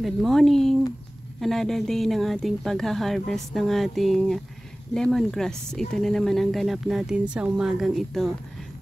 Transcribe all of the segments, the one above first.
Good morning! Another day ng ating pagha-harvest ng ating lemongrass. Ito na naman ang ganap natin sa umagang ito.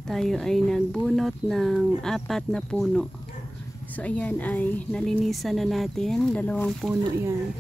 Tayo ay nagbunot ng 4 na puno. So ayan ay nalinisan na natin. 2 puno yan.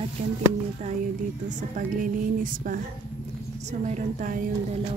At continue tayo dito sa paglilinis pa. So mayroon tayong 2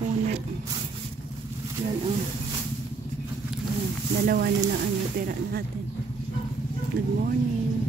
puno. Yan o. 2 na lang ang natira natin. Good morning.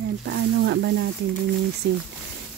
Ayan, paano nga ba natin linisin?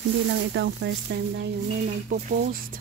Hindi lang ito ang first time na yun nagpo-post.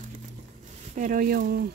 Pero yung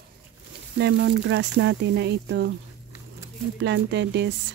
lemongrass natin na ito, we planted this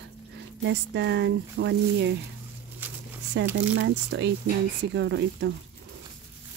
less than 1 year. 7 months to 8 months siguro ito.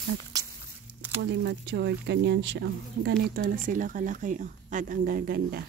At fully matured, kanyan siya. Ganito na sila kalaki. At ang gaganda.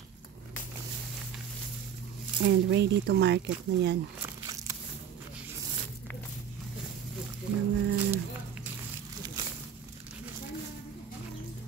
And ready to market na yan. Mga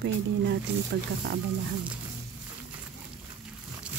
pwede natin pagkakaabalahan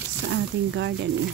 sa ating garden.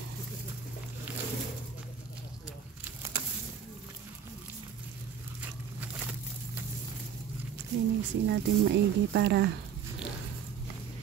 Linisin natin maigi para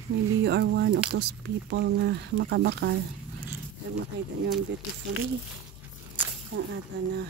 maybe you are one of those people nga makabakal. Pag makita nyo beautifully ang ata na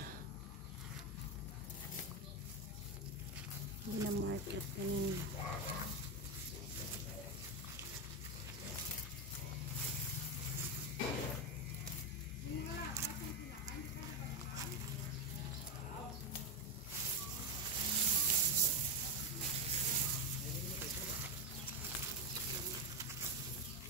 market kanina.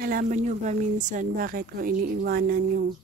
Alaman nyo ba minsan bakit ko iniiwanan yung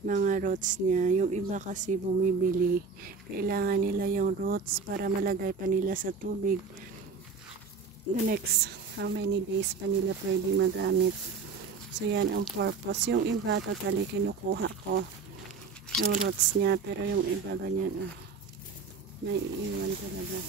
mga roots niya? Yung iba kasi bumibili. Kailangan nila yung roots para malagay pa nila sa tubig. The next how many days pa nila pwede magamit. So yan ang purpose. Yung iba totally kinukuha ko yung roots niya. Pero yung iba ganyan. Naiiwan talaga.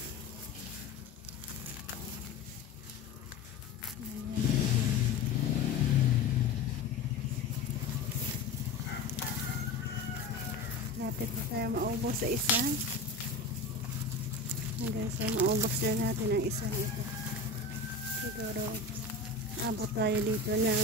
Lapit na tayo maubos sa isa. Hanggang sa maubos na natin ang isa nito. Siguro abot tayo dito ng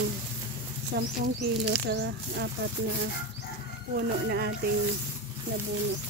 10 kilo sa 4 na puno na ating nabunot.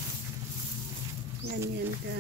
Ganyan ka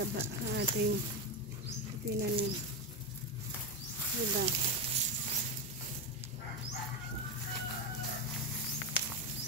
taba ang ating tinanim. Diba?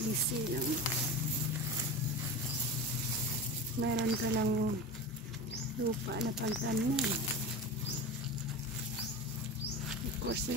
Easy lang. Meron ka lang lupa na pagtanim. Of course,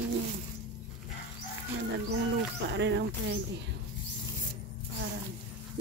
Malagong lupa rin ang pwede. Para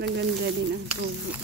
maganda din ang tubig.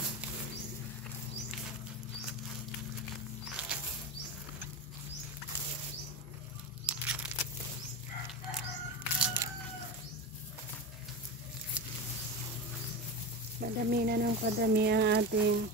Madami na ng padami ang ating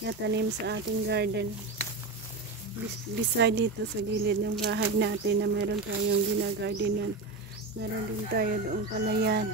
natanim sa ating garden. Beside dito sa gilid ng bahay natin na meron tayong ginagardenan. Meron din tayo doong palayan.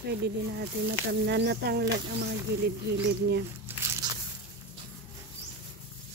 Pwede din natin matamnan, natanglat ang mga gilid-gilid niya.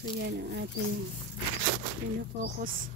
So yan ang ating pinafocus.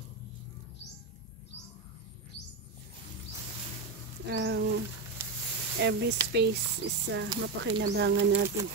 Every space is mapakinabangan natin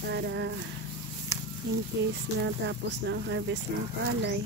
para in case na tapos na ang harvest ng palay,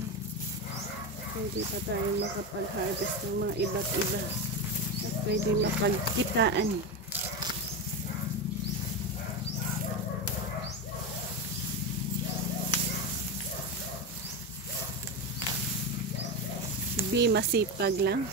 pwede pa tayong makapag-harvest ng mga iba't iba at pwede mapagkitaan. Be masipag lang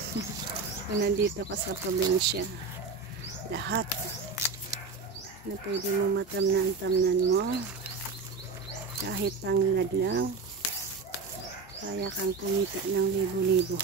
kung nandito ka sa probinsya. Lahat na pwede mo matamnan-tamnan mo, kahit tanglad lang, kaya kang kumita ng libo-libo.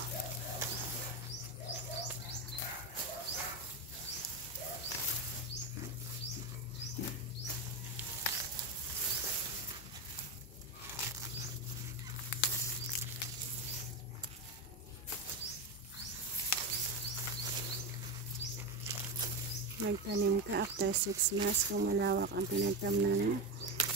Magtanim ka after 6 months kung malawak ang pinagtamnan mo.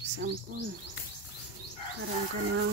10. Parang ka ng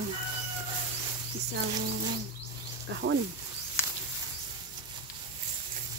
isang kahon.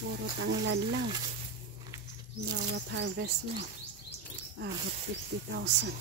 Puro tanglad lang. Bawat harvest mo, abot 50,000.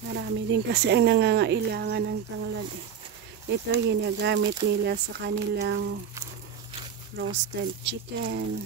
Marami din kasi ang nangangailangan ng tanglad. Ito ginagamit nila sa kanilang roasted chicken,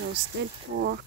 roasted pork,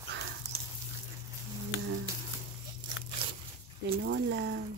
tinolang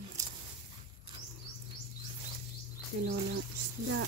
isda,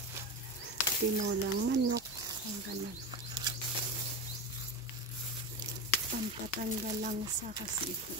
tinolang manok, ang ganun. Pampatanggal lang sa kasi ito.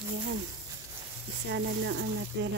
Ayan, isa na lang ang natira.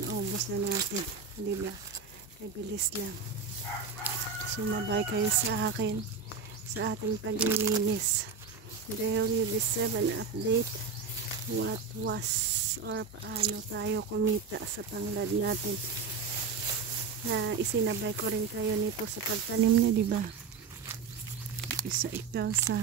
Naubos na natin, diba? Kabilis lang. Sumabay kayo sa akin sa ating paglilinis. Today will be 7 update what was or paano tayo kumita sa tanglad natin. Na isinabay ko rin kayo nito sa pagtanim niya, diba? Isa ikaw sa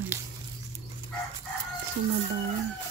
sumabay.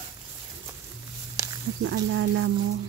At naalala mo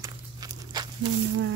ng mga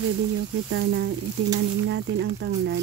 video kita na itinanim natin ang tanglad.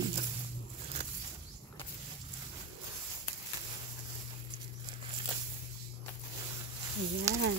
Ayan.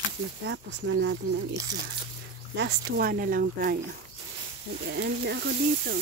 At natapos na natin ang isa. Last one na lang tayo. Nag-end na ako dito.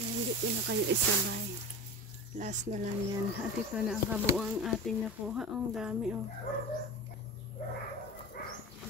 Hindi ko na kayo isabay. Last na lang yan. At ito na ang kabuuang ating nakuha. Oh, ang dami oh.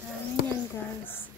Dami yan guys.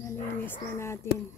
Nalinis na natin.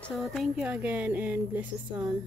So thank you again and bless us all.